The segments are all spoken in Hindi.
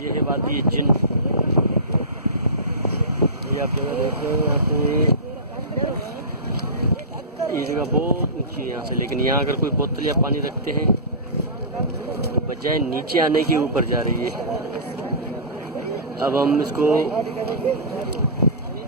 ये है वादी जिन। ये आप जगह देख रहे हैं, यहाँ से ये जगह बहुत ऊंची है यहाँ से, लेकिन यहाँ अगर कोई बोतल या पानी रखते हैं तो बजाय नीचे आने की ऊपर जा रही है। अब हम इसको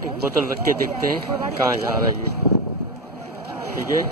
एक बोतल रख के देखते हैं कहाँ जा रहा है ये। ठीक है,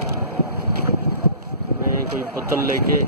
मैं कोई बोतल लेके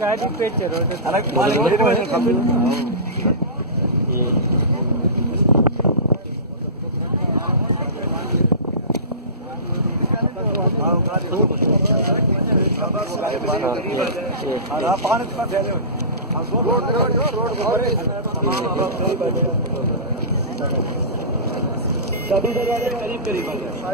गाड़ी पे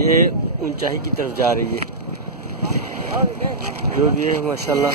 ये ऊंचाई की तरफ जा रही है। जो भी है माशाल्लाह,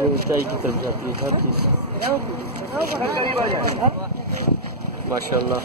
ये ऊंचाई की तरफ जाती है हर चीज़ माशाल्लाह।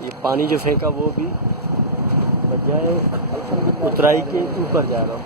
ये पानी जो फेंका वो भी बजाय उतराई के ऊपर जा रहा हूँ।